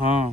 ਹਾਂ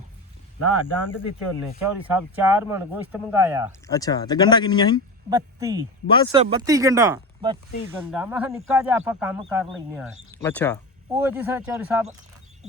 ਨਾ ਡੰਡ ਦਿੱਤੇ ਉਹਨੇ ਚੌਧਰੀ ਸਾਹਿਬ 4 ਮਣ ਗੋਸ਼ਤ ਮੰਗਾਇਆ। ਅੱਛਾ ਤੇ ਗੰਡਾ ਕਿੰਨੀਆਂ ਸੀ? 32 ਬਸ 32 ਗੰਡਾ। 32 ਗੰਡਾ ਮੈਂ ਕਿਹਾ ਨਿੱਕਾ ਜਿਹਾ ਆਪਾਂ ਕੰਮ ਕਰ ਲੈਨੇ ਆ। ਅੱਛਾ ਉਹ ਜਿਸ ਚੌਧਰੀ ਸਾਹਿਬ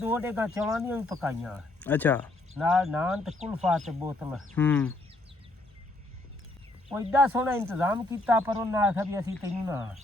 2 ਡੇਗਾ ਚੌਲਾਂ ਦੀਆਂ ਵੀ ਪਕਾਈਆਂ। ਅੱਛਾ ਨਾਲ ਨਾਨ ਤੇ ਕੁਲਫਾ ਤੇ ਬੋਤਲ। ਉਹ ਏਡਾ ਸੋਹਣਾ ਇੰਤਜ਼ਾਮ ਕੀਤਾ ਪਰ ਉਹਨਾਂ ਆਖਿਆ ਵੀ ਅਸੀਂ ਤੈਨੂੰ ਨਾ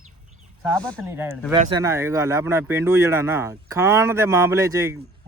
ਸਾਬਤ ਨਹੀਂ ਰਹਿਣ ਦੇ। ਵੈਸੇ ਨਾ ਇਹ ਗੱਲ ਹੈ ਆਪਣਾ ਪਿੰਡੂ ਜਿਹੜਾ ਨਾ ਖਾਣ ਦੇ ਮਾਮਲੇ 'ਚ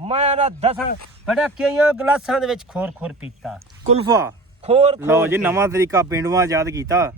ਮੈਂ ਨਾ 10 ਬੜਾ ਕਈਆਂ ਗਲਾਸਾਂ ਦੇ ਵਿੱਚ ਖੋਰ ਪੀਤਾ ਕੁਲਫਾ। ਖੋਰ ਲਓ ਜੀ ਨਵਾਂ ਤਰੀਕਾ ਪਿੰਡੂਆਂ ਯਾਦ ਕੀਤਾ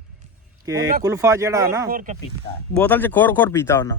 ਕਿ ਕੁਲਫਾ ਜਿਹੜਾ ਨਾ ਖੋਰ ਕੇ ਪੀਤਾ ਬੋਤਲ 'ਚ ਖੋਰ ਪੀਤਾ ਉਹਨਾਂ।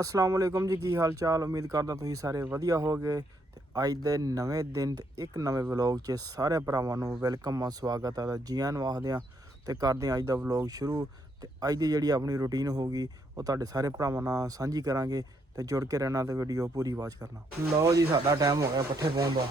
ਅਸਲਾਮ ਵਾਲੇਕੁਮ ਜੀ, ਕੀ ਹਾਲ ਚਾਲ? ਉਮੀਦ ਕਰਦਾ ਤੁਸੀਂ ਸਾਰੇ ਵਧੀਆ ਹੋਗੇ। ਤੇ ਅੱਜ ਦੇ ਨਵੇਂ ਦਿਨ ਤੇ ਇੱਕ ਨਵੇਂ ਵਲੌਗ 'ਚ ਸਾਰੇ ਭਰਾਵਾਂ ਨੂੰ ਵੈਲਕਮ ਆ, ਸਵਾਗਤ ਆ, ਜੀ ਆਇਆਂ ਨੂੰ ਆਖਦੇ ਹਾਂ ਤੇ ਕਰਦੇ ਹਾਂ ਅੱਜ ਦਾ ਵਲੌਗ ਸ਼ੁਰੂ। ਤੇ ਅੱਜ ਦੀ ਜਿਹੜੀ ਆਪਣੀ ਰੂਟੀਨ ਹੋਗੀ ਉਹ ਤੁਹਾਡੇ ਸਾਰੇ ਭਰਾਵਾਂ ਨਾਲ ਸਾਂਝੀ ਕਰਾਂਗੇ ਤੇ ਜੁੜ ਕੇ ਰਹਿਣਾ ਤੇ ਵੀਡੀਓ ਪੂਰੀ ਵਾਚ ਕਰਨਾ। ਲਓ ਜੀ ਸਾਡਾ ਟਾਈਮ ਹੋ ਗਿਆ ਪੱਠੇ ਪਾਉਣ ਦਾ।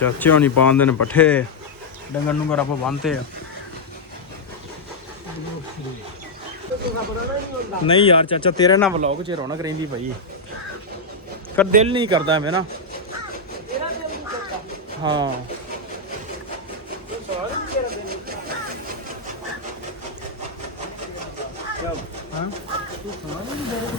ਚਾਚੇ ਹੋਣੀ ਪਾਉਂਦੇ ਨੇ ਪੱਠੇ, ਡੰਗਰ ਨੂੰ ਆਪਾਂ ਬੰਨ੍ਹਤੇ ਆ। ਨਹੀਂ ਯਾਰ ਚਾਚਾ ਤੇਰੇ ਨਾਲ ਵਲੌਗ 'ਚ ਰੌਣਕ ਰਹਿੰਦੀ ਭਾਈ, ਕਰ ਦਿਲ ਨਹੀਂ ਕਰਦਾ ਐਵੇਂ ਨਾ। ਹਾਂ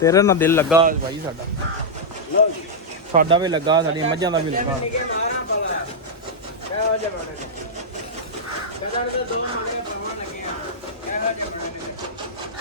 ਤੇਰੇ ਨਾਲ ਦਿਲ ਲੱਗਾ ਭਾਈ, ਸਾਡਾ ਵੀ ਲੱਗਾ, ਸਾਡੀਆਂ ਮੱਝਾਂ ਦਾ ਵੀ ਲੱਗਾ।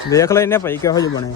ਵੇਖ ਲੈਨੇ ਭਾਈ ਕਿਹੋ ਜਿਹੇ ਬਣੇ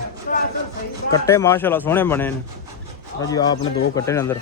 ਕੱਟੇ, ਮਾਸ਼ਾਅੱਲਾ ਸੋਹਣੇ ਬਣੇ ਨੇ ਜੀ। ਆਹ ਆਪਣੇ 2 ਕੱਟੇ ਨੇ ਅੰਦਰ।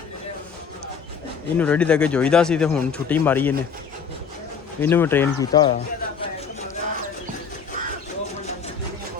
ਇਹਨੂੰ ਰੈਡੀ ਦੇ ਕੇ ਜੋਈਦਾ ਸੀ ਤੇ ਹੁਣ ਛੁੱਟੀ ਮਾਰੀ ਇਹਨੇ, ਇਹਨੂੰ ਵੀ ਟ੍ਰੇਨ ਕੀਤਾ ਹੋਇਆ।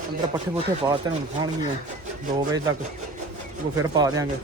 ਅੰਦਰ ਪੱਠੇ ਪੁੱਠੇ ਪਾ ਤੇ ਹੁਣ ਖਾਣਗੀਆਂ 2 ਵਜੇ ਤੱਕ, ਉਹ ਫਿਰ ਪਾ ਦਿਆਂਗੇ।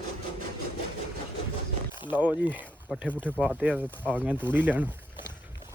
ਲਓ ਜੀ ਪੱਠੇ ਪੁੱਠੇ ਪਾਤੇ ਆ ਗਏ ਤੂੜੀ ਲੈਣ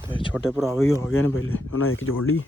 ਤੇ ਛੋਟੇ ਭਰਾ ਵੀ ਹੋ ਗਏ ਨੇ ਪਹਿਲੇ, ਉਹਨਾਂ ਇੱਕ ਜੋੜ ਲਈ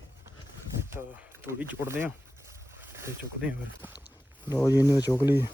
ਤਾਂ ਤੂੜੀ ਜੋੜਦੇ ਆ ਤੇ ਚੁੱਕਦੇ ਆ ਫਿਰ। ਲਓ ਜੀ ਇਹਨੂੰ ਚੁੱਕ ਲਈ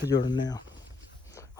ਤੇ ਜੋੜਨੇ ਆ।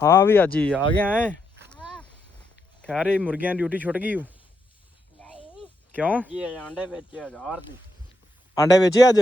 ਹਾਂ ਵੀ ਅੱਜ ਹੀ ਆ ਗਿਆ ਹੈ। ਖੈਰ ਇਹ ਮੁਰਗੀਆਂ ਦੀ ਡਿਊਟੀ ਛੁੱਟ ਗਈ। ਕਿਉਂ ਜੀ ਆਂਡੇ ਵਿੱਚ 1000 ਦੀ ਆਂਡੇ ਵੇਚੇ ਅੱਜ?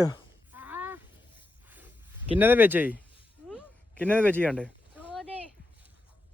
ਕਿੰਨੇ ਦੇ ਵੇਚੇ? ਕਿੰਨੇ ਦੇ ਵੇਚੇ ਆਂਡੇ?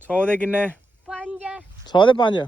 100 ਦੇ ਕਿੰਨੇ? 5। 100 ਦੇ 5?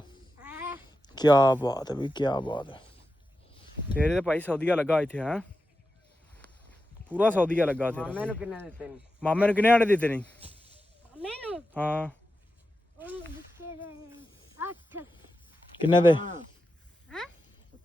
ਕਿਆ ਬਾਤ ਹੈ ਵੀ, ਕਿਆ ਬਾਤ ਹੈ। ਤੇਰੇ ਤੇ ਭਾਈ ਸੌਦੀਆ ਲੱਗਾ ਇੱਥੇ ਹੈ, ਪੂਰਾ ਸੌਦੀਆ ਲੱਗਾ ਤੇਰਾ। ਮਾਮੇ ਨੂੰ ਕਿੰਨੇ ਦਿੱਤੇ ਨੇ? ਮਾਮੇ ਨੂੰ ਕਿੰਨੇ ਆਂਡੇ ਦਿੱਤੇ ਨੇ? ਮੈਨੂੰ ਹਾਂ ਉਹਨੂੰ ਦਿੱਤੇ ਦੇ 8। ਕਿੰਨੇ ਦੇ? ਹਾਂ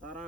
17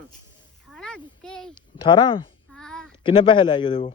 18 ਦਿੱਤੇ। 18? ਹਾਂ ਕਿੰਨੇ ਪੈਸੇ ਲਾਏ ਉਹਦੇ ਕੋਲ?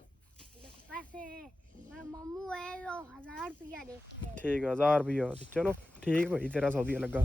ਪੈਸੇ ਮੇਰਾ ਮਾਮੂ ਹੈ ਉਹ 1000 ਰੁਪਇਆ ਦੇ। ਠੀਕ ਆ 1000 ਰੁਪਇਆ। ਚਲੋ ਠੀਕ ਭਾਈ, ਤੇਰਾ ਸੌਦੀਆ ਲੱਗਾ।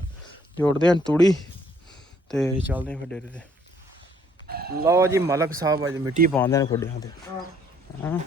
ਜੋੜਦੇ ਹਾਂ ਤੂੜੀ ਤੇ ਚੱਲਦੇ ਹਾਂ ਫਿਰ ਡੇਰੇ ਤੇ। ਲਓ ਜੀ ਮਲਕ ਸਾਹਿਬ ਅੱਜ ਮਿੱਟੀ ਪਾਉਂਦੇ ਨੇ ਖੁੱਡਿਆਂ ਤੇ। ਹਾਂ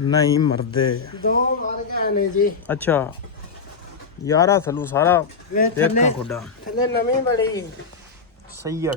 ਨਹੀਂ ਮਰਦੇ 2 ਮਾਰ ਗਏ ਨੇ ਜੀ। ਅੱਛਾ ਯਾਰਾ ਥੱਲੂ ਸਾਰਾ ਦੇਖਾਂ ਖੁੱਡਾ ਥੱਲੇ ਨਵੀਂ ਬੜੀ ਸਈੜ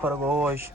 ਖਰਗੋਸ਼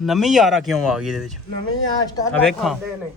ਨਵੀਂ ਯਾਰਾ ਕਿਉਂ ਆ ਗਈ ਇਹਦੇ ਵਿੱਚ? ਨਵੀਂ ਆ ਸਟਾਲਾ ਵੇਖਾਂ। ਖਾਂਦੇ ਨੇ,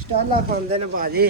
ਸਟਾਲਾ ਖਾਂਦੇ ਨੇ ਭਾਜੀ।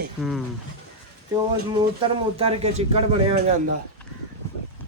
ਤੇ ਉਹ ਮੂਤਰ ਕੇ ਚਿੱਕੜ ਬਣਿਆ ਜਾਂਦਾ।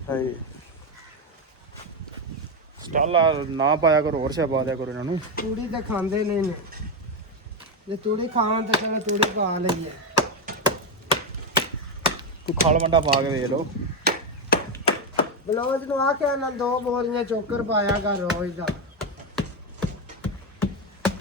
ਹਾਏ ਸਟਾਲਾ ਨਾ ਪਾਇਆ ਕਰੋ, ਹੋਰ ਸਿਆ ਪਾ ਦਿਆ ਕਰੋ ਇਹਨਾਂ ਨੂੰ। ਤੂੜੀ ਤੇ ਖਾਂਦੇ ਨੇ ਨੇ, ਜੇ ਤੂੜੀ ਖਾਣ ਤੇ ਚਲੋ ਤੂੜੀ ਪਾ ਲਈਏ। ਤੂੰ ਖਲ ਮੰਡਾ ਪਾ ਕੇ ਵੇਖ ਲਓ। ਬਲੌਜ ਨੂੰ ਆ ਕੇ ਨਾ 2 ਬੋਰੀਆਂ ਚੋਕਰ ਪਾਇਆ ਕਰ ਰੋਜ਼ ਦਾ।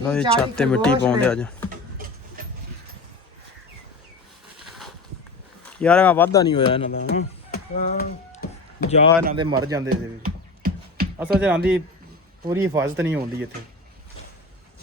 ਲਓ ਇਹ ਛੱਤ ਤੇ ਮਿੱਟੀ ਪਾਉਂਦੇ ਅੱਜ। ਯਾਰ ਇਹ ਵਾਧਾ ਨਹੀਂ ਹੋਇਆ ਇਹਨਾਂ ਦਾ। ਹਾਂ ਜਾ ਇਹਨਾਂ ਦੇ ਮਰ ਜਾਂਦੇ ਇਹਦੇ ਵਿੱਚ। ਅਸਲ 'ਚ ਇਹਨਾਂ ਦੀ ਪੂਰੀ ਹਿਫਾਜ਼ਤ ਨਹੀਂ ਹੁੰਦੀ ਇੱਥੇ।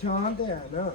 ਛਾਂ ਤੇ ਹੈ ਨਾ।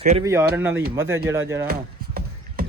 ਫਿਰ ਵੀ ਯਾਰ ਇਹਨਾਂ ਦੀ ਹਿੰਮਤ ਹੈ ਜਿਹੜਾ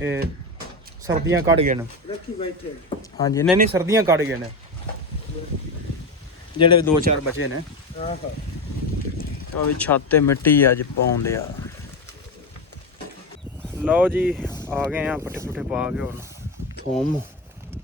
ਇਹ ਸਰਦੀਆਂ ਕੱਢ ਗਏ ਨੇ। ਰੱਖੀ ਬੈਠੇ ਹਾਂਜੀ ਨਹੀਂ ਸਰਦੀਆਂ ਕੱਢ ਗਏ ਨੇ ਜਿਹੜੇ 2-4 ਬਚੇ ਨੇ। ਆਹੋ ਉਹ ਵੀ ਛੱਤ ਤੇ ਮਿੱਟੀ ਅੱਜ ਪਾਉਂਦੇ ਆ। ਲਓ ਜੀ ਆ ਗਏ ਆ ਪੱਠੇ ਪੁੱਠੇ ਪਾ ਕੇ। ਹੁਣ ਥੋਮ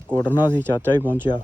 ਕੋਟਣਾ ਸੀ, ਚਾਚਾ ਵੀ ਪਹੁੰਚਿਆ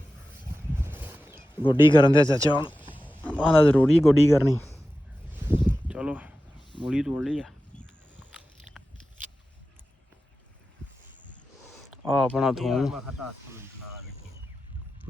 ਗੋਡੀ ਕਰਨ ਦੇ। ਚਾਚਾ ਹੁਣ ਆਂਦਾ ਜ਼ਰੂਰੀ ਗੋਡੀ ਕਰਨੀ। ਚਲੋ ਮੂਲੀ ਤੋੜ ਲਈ ਆ ਆਪਣਾ ਥੋਮ।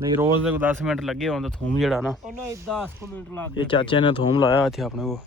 ਨਹੀਂ ਰੋਜ਼ ਦੇ 10 ਮਿੰਟ ਲੱਗੇ ਹੋਣ ਤਾਂ ਥੂਮ ਜਿਹੜਾ ਨਾ ਉਹਨਾਂ 10 ਮਿੰਟ ਲੱਗ ਇਹ ਚਾਚੇ ਨੇ ਥੂਮ ਲਾਇਆ ਇੱਥੇ ਆਪਣੇ ਕੋ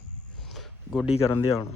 ਗੋਡੀ ਕਰਨ ਦੇ ਹੁਣ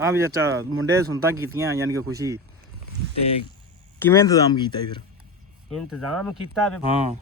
ਆ ਵੀ ਚਾਚਾ ਮੁੰਡੇ ਸੁਣਤਾ ਕੀਤੀਆਂ ਯਾਨੀ ਕਿ ਖੁਸ਼ੀ ਤੇ ਕਿਵੇਂ ਇੰਤਜ਼ਾਮ ਕੀਤਾ ਜੀ ਫਿਰ ਇੰਤਜ਼ਾਮ ਕੀਤਾ ਵੀ ਹਾਂ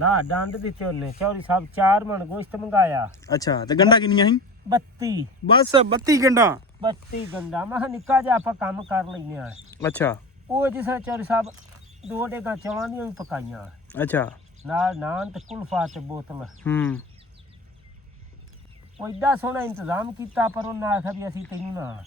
ਨਾ ਡੰਡ ਦਿੱਤੇ ਉਹਨੇ ਚੌਰੀ ਸਾਹਿਬ 4 ਮਣ ਗੋਸ਼ਤ ਮੰਗਾਇਆ ਅੱਛਾ ਤੇ ਗੰਡਾ ਕਿੰਨੀਆਂ ਸੀ 32 ਬਸ 32 ਗੰਡਾ 32 ਗੰਡਾ ਮੈਂ ਕਿਹਾ ਨਿੱਕਾ ਜਿਹਾ ਆਪਾਂ ਕੰਮ ਕਰ ਲੈਨੇ ਆ ਅੱਛਾ ਉਹ ਜਿਸ ਚੌਰੀ ਸਾਹਿਬ 2 ਡੇਗਾ ਚੌਲਾਂ ਦੀਆਂ ਵੀ ਪਕਾਈਆਂ ਅੱਛਾ ਨਾਲ ਨਾਨ ਤੇ ਕੁਲਫਾ ਤੇ ਬੋਤਲ ਹੂੰ ਉਹ ਏਡਾ ਸੋਹਣਾ ਇੰਤਜ਼ਾਮ ਕੀਤਾ ਪਰ ਉਹਨਾਂ ਆਖਿਆ ਵੀ ਅਸੀਂ ਤੈਨੂੰ ਨਾ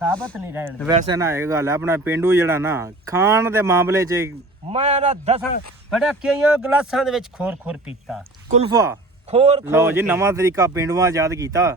ਸਾਬਤ ਨਹੀਂ ਰਹਿਣ ਦੇਣਾ। ਵੈਸੇ ਨਾ ਇਹ ਗੱਲ ਹੈ ਆਪਣਾ ਪਿੰਡੂ ਜਿਹੜਾ ਨਾ ਖਾਣ ਦੇ ਮਾਮਲੇ 'ਚ ਮੈਂ ਨਾ ਦਸਾਂ ਬੜਾ ਕਈਆਂ ਗਲਾਸਾਂ ਦੇ ਵਿੱਚ ਖੋਰ ਪੀਤਾ ਕੁਲਫਾ ਖੋਰ ਲਓ ਜੀ ਨਵਾਂ ਤਰੀਕਾ ਪਿੰਡੂਆਂ ਯਾਦ ਕੀਤਾ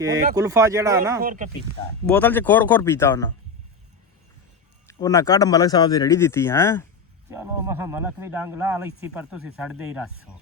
ਕਿ ਕੁਲਫਾ ਜਿਹੜਾ ਨਾ ਖੋਰ ਕੇ ਪੀਤਾ ਬੋਤਲ 'ਚ ਖੋਰ ਪੀਤਾ ਉਹਨਾਂ ਕੱਢ ਮਲਕ ਸਾਹਿਬ ਦੀ ਰੇੜੀ ਦਿੱਤੀ ਹੈ ਚਲੋ ਮਹਾ ਮਲਕ ਵੀ ਡੰਗ ਲਾ ਲਈ ਸੀ ਪਰ ਤੁਸੀਂ ਛੱਡਦੇ ਹੀ ਰਸੋ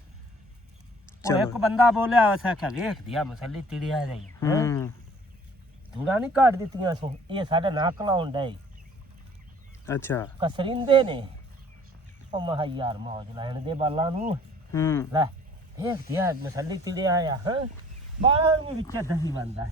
ਉਹ ਇੱਕ ਬੰਦਾ ਬੋਲਿਆ ਉਸ ਆਖਿਆ ਵੇਖ ਦਿਆ ਮਸੱਲੀ ਤਿੜਿਆ ਜਾਈ ਹੂੰ ਧੂੜਾ ਨਹੀਂ ਕੱਢ ਦਿੱਤੀਆਂ ਸੋ ਇਹ ਸਾਡਾ ਨੱਕ ਲਾਉਣ ਡਏ ਅੱਛਾ ਕਸਰਿੰਦੇ ਨੇ ਉਹ ਮਹਾ ਯਾਰ ਮੌਜ ਲੈਣ ਦੇ ਬਾਲਾਂ ਨੂੰ ਹੂੰ ਲੈ ਵੇਖ ਦਿਆ ਮਸੱਲੀ ਤਿੜਿਆ ਆ ਹਾਂ ਬਾਲਾਂ ਵੀ ਵਿੱਚ ਦਹੀਂ ਬੰਦਾ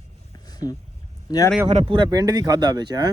ਯਾਰ ਕਿ ਫਿਰ ਪੂਰਾ ਪਿੰਡ ਵੀ ਖਾਦਾ ਵਿੱਚ ਹੈ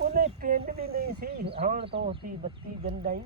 ਉਹਨੇ ਪਿੰਡ ਵੀ ਨਹੀਂ ਸੀ ਹੁਣ ਤੋਂ ਸੀ 32 ਗੰਡਾ ਹੀ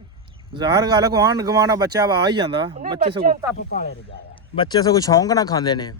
ਜ਼ਾਹਰ ਗੱਲ ਕੋ ਆਣ ਗਵਾਣਾ ਬੱਚਾ ਆ ਹੀ ਜਾਂਦਾ ਬੱਚੇ ਸਗੋਂ ਬੱਚਿਆਂ ਤਾਂ ਪਾਲੇ ਰਜਾਇਆ ਬੱਚੇ ਸਗੋਂ ਸ਼ੌਂਕ ਨਾਲ ਖਾਂਦੇ ਨੇ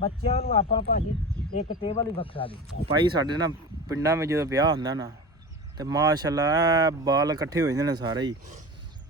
ਬੱਚਿਆਂ ਨੂੰ ਆਪਾਂ ਭਾਜੀ ਇੱਕ ਟੇਬਲ ਹੀ ਵੱਖਰਾ ਦਿੱਤਾ ਭਾਈ ਸਾਡੇ ਨਾ ਪਿੰਡਾਂ ਵਿੱਚ ਜਦੋਂ ਵਿਆਹ ਹੁੰਦਾ ਨਾ ਤੇ ਮਾਸ਼ਾਅੱਲਾ ਐ ਬਾਲ ਇਕੱਠੇ ਹੋ ਜਾਂਦੇ ਨੇ ਸਾਰੇ ਹੀ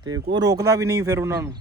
ਤੇ ਕੋਈ ਰੋਕਦਾ ਵੀ ਨਹੀਂ ਫਿਰ ਉਹਨਾਂ ਨੂੰ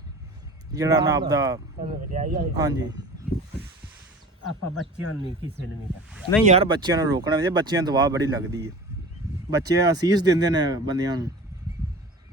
ਜਿਹੜਾ ਨਾ ਆਪਦਾ ਤੁਹਾਨੂੰ ਵਡਿਆਈ ਵਾਲੀ ਹਾਂਜੀ ਆਪਾਂ ਬੱਚਿਆਂ ਨੂੰ ਨਹੀਂ ਕਿਸੇ ਨੇ ਨਹੀਂ ਰੱਖਿਆ ਨਹੀਂ ਯਾਰ ਬੱਚਿਆਂ ਨੂੰ ਰੋਕਣਾ ਵੀ ਬੱਚਿਆਂ ਨੂੰ ਦਵਾ ਬੜੀ ਲੱਗਦੀ ਹੈ ਬੱਚੇ ਅਸੀਸ ਦਿੰਦੇ ਨੇ ਬੰਦਿਆਂ ਨੂੰ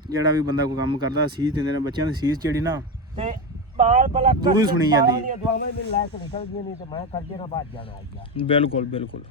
ਜਿਹੜਾ ਵੀ ਬੰਦਾ ਕੋਈ ਕੰਮ ਕਰਦਾ ਅਸੀਸ ਦਿੰਦੇ ਨੇ ਬੱਚਿਆਂ ਦੀ ਅਸੀਸ ਜਿਹੜੀ ਨਾ ਤੇ ਬਾਲ ਬਲਾ ਦੂਰੋਂ ਹੀ ਸੁਣੀ ਜਾਂਦੀ ਹੈ। ਦੁਆਵਾਂ ਵੀ ਲੈ ਕੇ ਨਿਕਲ ਗਈਆਂ ਨਹੀਂ ਤੇ ਮੈਂ ਕਰਜੇ ਨਾਲ ਬਾਜ ਜਾਣਾ ਆ ਗਿਆ ਬਿਲਕੁਲ ਬਿਲਕੁਲ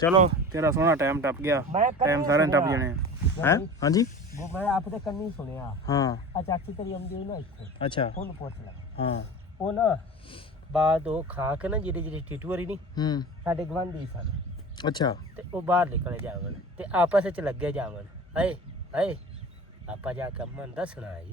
ਚਲੋ ਤੇਰਾ ਸੋਹਣਾ ਟਾਈਮ ਟੱਪ ਗਿਆ ਮੈਂ ਟਾਈਮ ਸਾਰਿਆਂ ਟੱਪ ਜਾਣੇ ਹੈ ਹਾਂਜੀ ਉਹ ਮੈਂ ਆਪਦੇ ਕੰਨੀ ਸੁਣਿਆ ਹਾਂ ਆ ਚਾਚੀ ਤੇਰੀ ਆਉਂਦੀ ਹੋਈ ਨਾ ਇੱਥੇ ਅੱਛਾ ਉਹਨੂੰ ਪੁੱਛ ਲੈ ਹਾਂ ਉਹ ਨਾ ਬਾਅਦ ਉਹ ਖਾ ਕੇ ਨਾ ਜਿਹੜੀ ਟਿਟੂਰੀ ਨਹੀਂ ਹੂੰ ਸਾਡੇ ਗਵਾਂਢੀ ਸਾਡੇ ਅੱਛਾ ਤੇ ਉਹ ਬਾਹਰ ਨਿਕਲ ਜਾਵਣ ਤੇ ਆਪਸ ਵਿੱਚ ਲੱਗੇ ਜਾਵਣ ਏ ਏ ਆਪਾਂ ਜਾ ਕੇ ਅੰਮਾ ਨੂੰ ਦੱਸਣਾ ਏ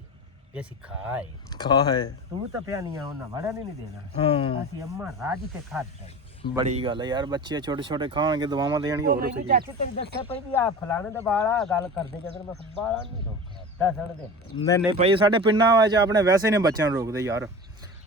ਵੀ ਅਸੀਂ ਖਾਏ ਖਾ ਹੈ ਤੂੰ ਤਾਂ ਪਿਆ ਨਹੀਂ ਆ ਉਹਨਾਂ ਵੜਾ ਨਹੀਂ ਦੇਣਾ ਹਾਂ ਅਸੀਂ ਅੰਮਾ ਰਾਜ ਕੇ ਖਾਦਾ ਬੜੀ ਗੱਲ ਹੈ ਯਾਰ ਬੱਚੇ ਛੋਟੇ ਛੋਟੇ ਖਾਣਗੇ ਦਵਾਵਾਂ ਦੇਣਗੇ ਹੋਰ ਮੈਨੂੰ ਉੱਥੇ ਕੀ ਚਾਚੇ ਤੈਨੂੰ ਦੱਸਿਆ ਪਈ ਵੀ ਆ ਫਲਾਣੇ ਦੇ ਬਾਲ ਆ ਗੱਲ ਕਰਦੇ ਜਦੋਂ ਮੈਂ ਬਾਲਾਂ ਨਹੀਂ ਰੋਕਿਆ ਦੱਸਣ ਦੇ ਨਹੀਂ ਭਾਈ ਸਾਡੇ ਪਿੰਡਾਂ ਵਿੱਚ ਆਪਣੇ ਵੈਸੇ ਨੇ ਬੱਚਿਆਂ ਨੂੰ ਰੋਕਦੇ ਯਾਰ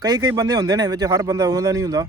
ਕਈ ਬੰਦੇ ਹੁੰਦੇ ਨੇ ਵਿੱਚ ਹਰ ਬੰਦਾ ਉਹਦਾ ਨਹੀਂ ਹੁੰਦਾ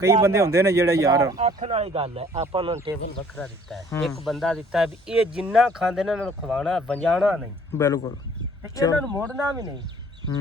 ਕਈ ਬੰਦੇ ਹੁੰਦੇ ਨੇ ਜਿਹੜੇ ਯਾਰ ਆਖਣ ਵਾਲੀ ਗੱਲ ਹੈ ਆਪਾਂ ਨੂੰ ਟੇਬਲ ਵੱਖਰਾ ਦਿੱਤਾ ਹੈ ਇੱਕ ਬੰਦਾ ਦਿੱਤਾ ਹੈ ਵੀ ਇਹ ਜਿੰਨਾ ਖਾਂਦੇ ਨੇ ਇਹਨਾਂ ਨੂੰ ਖਵਾਉਣਾ ਵੰਜਾਣਾ ਨਹੀਂ ਬਿਲਕੁਲ ਤੇ ਇਹਨਾਂ ਨੂੰ ਮੋੜਨਾ ਵੀ ਨਹੀਂ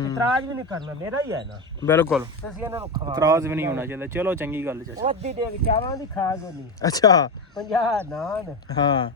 ਇਤਰਾਜ਼ ਵੀ ਨਹੀਂ ਕਰਨਾ ਮੇਰਾ ਹੀ ਹੈ ਨਾ ਬਿਲਕੁਲ ਤੁਸੀਂ ਇਹਨਾਂ ਨੂੰ ਖਵਾ ਇਤਰਾਜ਼ ਵੀ ਨਹੀਂ ਹੋਣਾ ਚਾਹੀਦਾ ਚਲੋ ਚੰਗੀ ਗੱਲ ਚਾਚਾ ਉਹ ਅੱਧੀ ਡੇਗ ਚਾਵਾਂ ਦੀ ਖਾ ਗੋ ਨਹੀਂ ਅੱਛਾ 50 ਨਾਨ ਹਾਂ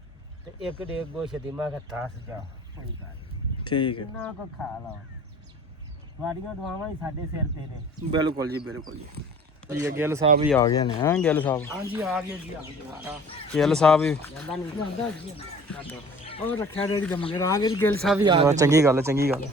ਤੇ ਇੱਕ ਡੇਗ ਗੋਸ਼ਤ ਦੀ ਮੈਂ ਕਿਹਾ 10 ਜਾ ਕੋਈ ਗੱਲ ਨੀ। ਠੀਕ ਹੈ ਕਿੰਨਾ ਕੁ ਖਾ ਲਓ ਵਾੜੀਆਂ ਦਵਾਵਾਂ ਹੀ ਸਾਡੇ ਸਿਰ ਤੇ ਨੇ ਬਿਲਕੁਲ ਜੀ ਬਿਲਕੁਲ ਜੀ ਜੀ ਗਿੱਲ ਸਾਹਿਬ ਵੀ ਆ ਗਏ ਨੇ ਹਾਂ ਗਿੱਲ ਸਾਹਿਬ ਹਾਂਜੀ ਆ ਗਏ ਜੀ ਆ ਗਏ ਗਿੱਲ ਸਾਹਿਬ ਵੀ ਜਾਂਦਾ ਨਹੀਂ ਜਾਂਦਾ ਜੀ ਉਹ ਰੱਖਿਆ ਰੇੜੀ ਦੇ ਮਗਰ ਆ ਗਏ ਜੀ ਗਿੱਲ ਸਾਹਿਬ ਵੀ ਆ ਚੰਗੀ ਗੱਲ ਹੈ ਚੰਗੀ ਗੱਲ ਹੈ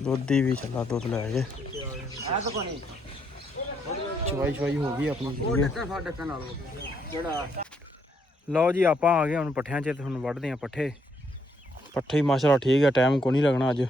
ਦੁੱਧ ਹੀ ਵੀ ਚੱਲਾ ਦੁੱਧ ਲੈ ਗਏ ਆ ਤਾਂ ਕੋਈ ਚਵਾਈ ਹੋ ਗਈ ਆਪਣੀ ਡੱਕਾ ਨਾਲ ਜਿਹੜਾ ਲਓ ਜੀ ਆਪਾਂ ਆ ਗਏ ਹੁਣ ਪੱਠਿਆਂ 'ਚ ਤੇ ਹੁਣ ਵੱਢਦੇ ਆ ਪੱਠੇ ਹੀ ਮਾਸ਼ਾਅੱਲਾ ਠੀਕ ਹੈ ਟਾਈਮ ਕੋਈ ਨਹੀਂ ਲੱਗਣਾ ਅੱਜ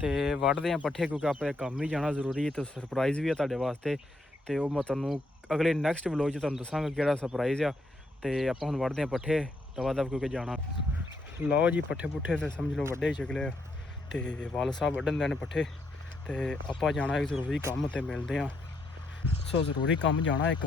ਤੇ ਵੱਢਦੇ ਆ ਪੱਠੇ ਕਿਉਂਕਿ ਆਪਾਂ ਇਹ ਕੰਮ ਵੀ ਜਾਣਾ ਜ਼ਰੂਰੀ ਹੈ ਤੇ ਸਰਪ੍ਰਾਈਜ਼ ਵੀ ਆ ਤੁਹਾਡੇ ਵਾਸਤੇ ਤੇ ਉਹ ਮੈਂ ਤੁਹਾਨੂੰ ਅਗਲੇ ਨੈਕਸਟ ਵਲੋਗ 'ਚ ਤੁਹਾਨੂੰ ਦੱਸਾਂਗਾ ਕਿਹੜਾ ਸਰਪ੍ਰਾਈਜ਼ ਆ ਤੇ ਆਪਾਂ ਹੁਣ ਵੱਢਦੇ ਆ ਪੱਠੇ ਦਵਾ ਕਿਉਂਕਿ ਜਾਣਾ ਲਓ ਜੀ ਪੱਠੇ ਪੁੱਠੇ ਤੇ ਸਮਝ ਲਓ ਵੱਡੇ ਚਕਲੇ ਆ ਤੇ ਵਾਲ ਸਾਹਿਬ ਵੱਢਣ ਦੇ ਨੇ ਪੱਠੇ ਤੇ ਆਪਾਂ ਜਾਣਾ ਇੱਕ ਜ਼ਰੂਰੀ ਕੰਮ ਤੇ ਮਿਲਦੇ ਆ ਸੋ ਜ਼ਰੂਰੀ ਕੰਮ ਜਾਣਾ ਇੱਕ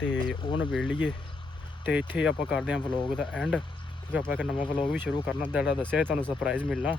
ਤੇ ਉਹ ਨਿਬੇੜ ਲਈਏ ਤੇ ਇੱਥੇ ਆਪਾਂ ਕਰਦੇ ਆ ਵਲੋਗ ਦਾ ਐਂਡ ਕਿਉਂਕਿ ਆਪਾਂ ਇੱਕ ਨਵਾਂ ਵਲੋਗ ਵੀ ਸ਼ੁਰੂ ਕਰਨਾ ਜਿਹੜਾ ਦੱਸਿਆ ਤੁਹਾਨੂੰ ਸਰਪ੍ਰਾਈਜ਼ ਮਿਲਣਾ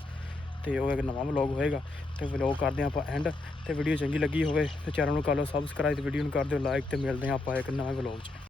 ਤੇ ਉਹ ਇੱਕ ਨਵਾਂ ਵਲੋਗ ਹੋਏਗਾ ਤੇ ਵਲੋਗ ਕਰਦੇ ਆ ਆਪਾਂ ਐਂਡ ਤੇ ਵੀਡੀਓ ਚੰਗੀ ਲੱਗੀ ਹੋਵੇ ਤੇ ਚੈਨਲ ਨੂੰ ਕਰ ਲਓ ਸਬਸਕ੍ਰਾਈਬ ਤੇ ਵੀਡੀਓ ਨੂੰ ਕਰ ਦਿਓ ਲਾਈਕ ਤੇ ਮਿਲਦੇ ਆ ਆਪਾਂ ਇੱਕ ਨਵੇਂ ਵਲੋਗ 'ਚ।